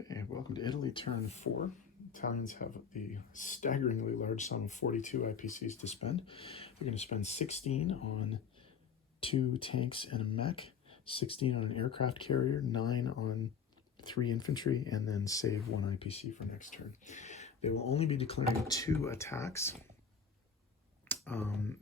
Okay, welcome to Italy, turn 4. Italians have the staggeringly large sum of 42 IPCs to spend. They're going to spend 16 on 2 tanks and a mech, 16 on an aircraft carrier, 9 on 3 infantry, and then save 1 IPC for next turn. They will only be declaring 2 attacks.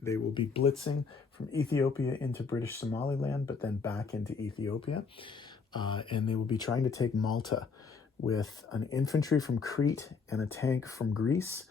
They will be blitzing from Ethiopia into British Somaliland, but then back into Ethiopia. And they will be trying to take Malta with an infantry from Crete and a tank from Greece,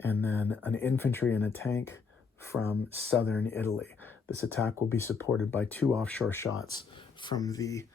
and then an infantry and a tank from southern Italy. This attack will be supported by 2 offshore shots from the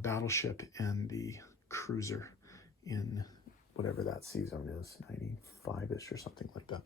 battleship and the cruiser in whatever that sea zone is, 95-ish or something like that.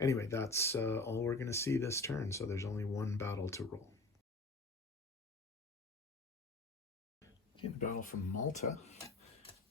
Anyway, that's all we're going to see this turn, so there's only 1 battle to roll. Okay, the battle from Malta.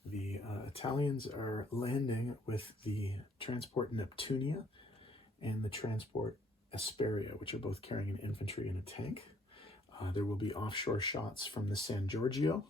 The Italians are landing with the transport Neptunia and the transport Asperia, which are both carrying an infantry and a tank. There will be offshore shots from the San Giorgio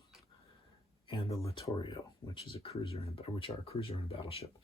and the Littorio, which is a cruiser and a battleship.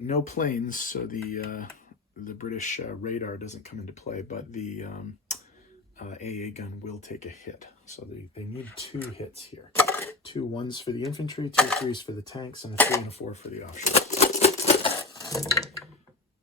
No planes, so the British radar doesn't come into play, but the AA gun will take a hit. So they need 2 hits here. 2 1s for the infantry, 2 3s for the tanks, and a 3 and a 4 for the offshore.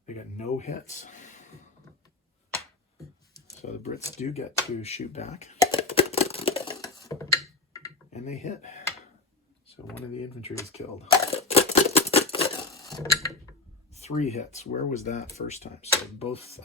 They got no hits. So the Brits do get to shoot back. And they hit. So 1 of the infantry is killed. 3 hits. Where was that first time? So both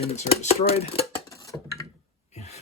units are destroyed.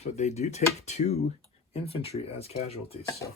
But they do take 2 infantry as casualties. So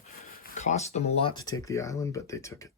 cost them a lot to take the island, but they took it.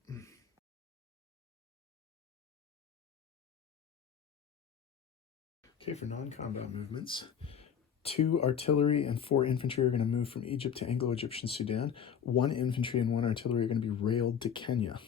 Okay, for non-combat movements, 2 artillery and 4 infantry are going to move from Egypt to Anglo-Egyptian Sudan. 1 infantry and 1 artillery are going to be railed to Kenya.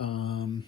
In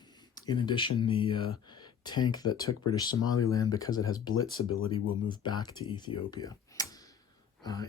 addition, the tank that took British Somaliland, because it has blitz ability, will move back to Ethiopia.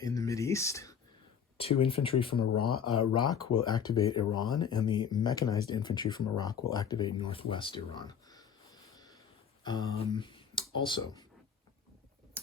In the Mideast, 2 infantry from Iraq will activate Iran, and the mechanized infantry from Iraq will activate northwest Iran. Also,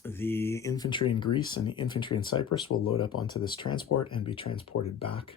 the infantry in Greece and the infantry in Cyprus will load up onto this transport and be transported back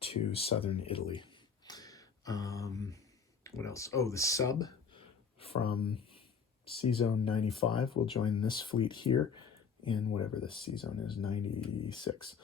to southern Italy. What else? Oh, the sub from Sea Zone 95 will join this fleet here in whatever this sea zone is, 96.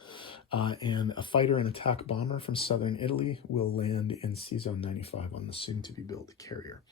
And a fighter and attack bomber from southern Italy will land in Sea Zone 95 on the soon-to-be-built carrier.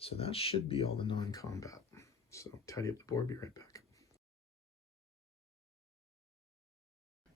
So that should be all the non-combat. So tidy up the board, be right back.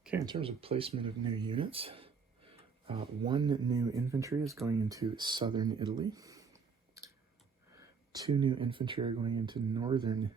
Okay, in terms of placement of new units, 1 new infantry is going into southern Italy. 2 new infantry are going into northern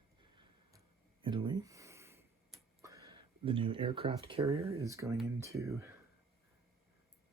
Italy. The new aircraft carrier is going into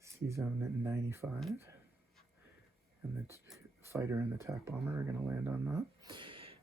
Sea Zone 95. And the fighter and attack bomber are going to land on that.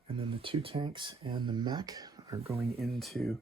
And then the 2 tanks and the mech are going into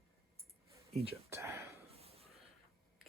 Egypt.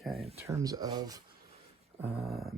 Okay, in terms of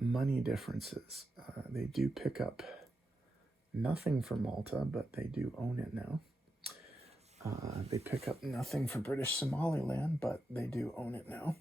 money differences, they do pick up nothing for Malta, but they do own it now. They pick up nothing for British Somaliland, but they do own it now.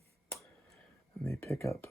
And they pick up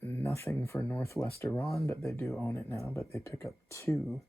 nothing for northwest Iran, but they do own it now, but they pick up 2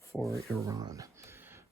for Iran.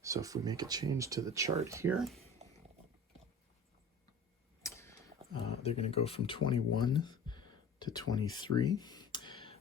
So if we make a change to the chart here, they're going to go from 21 to 23,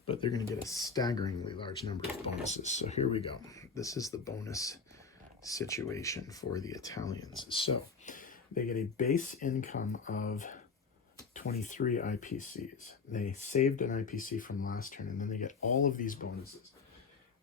but they're going to get a staggeringly large number of bonuses. So here we go. This is the bonus situation for the Italians. So they get a base income of 23 IPCs. They saved an IPC from last turn, and then they get all of these bonuses.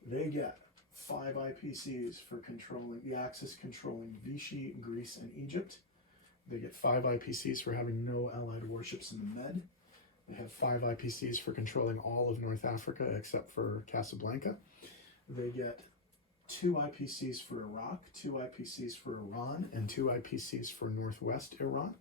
They get 5 IPCs for controlling the Axis, controlling Vichy, Greece, and Egypt. They get 5 IPCs for having no allied warships in the Med. They have 5 IPCs for controlling all of North Africa except for Casablanca. They get 2 IPCs for Iraq, 2 IPCs for Iran, and 2 IPCs for northwest Iran.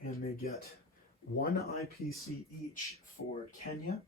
And they get 1 IPC each for Kenya,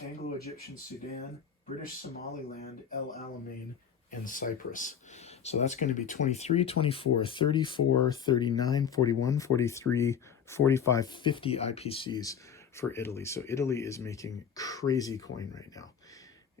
Anglo-Egyptian Sudan, British Somaliland, El Alamein, and Cyprus. So that's going to be 23, 24, 34, 39, 41, 43, 45, 50 IPCs for Italy. So Italy is making crazy coin right now.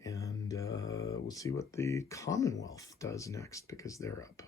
And we'll see what the Commonwealth does next, because they're up.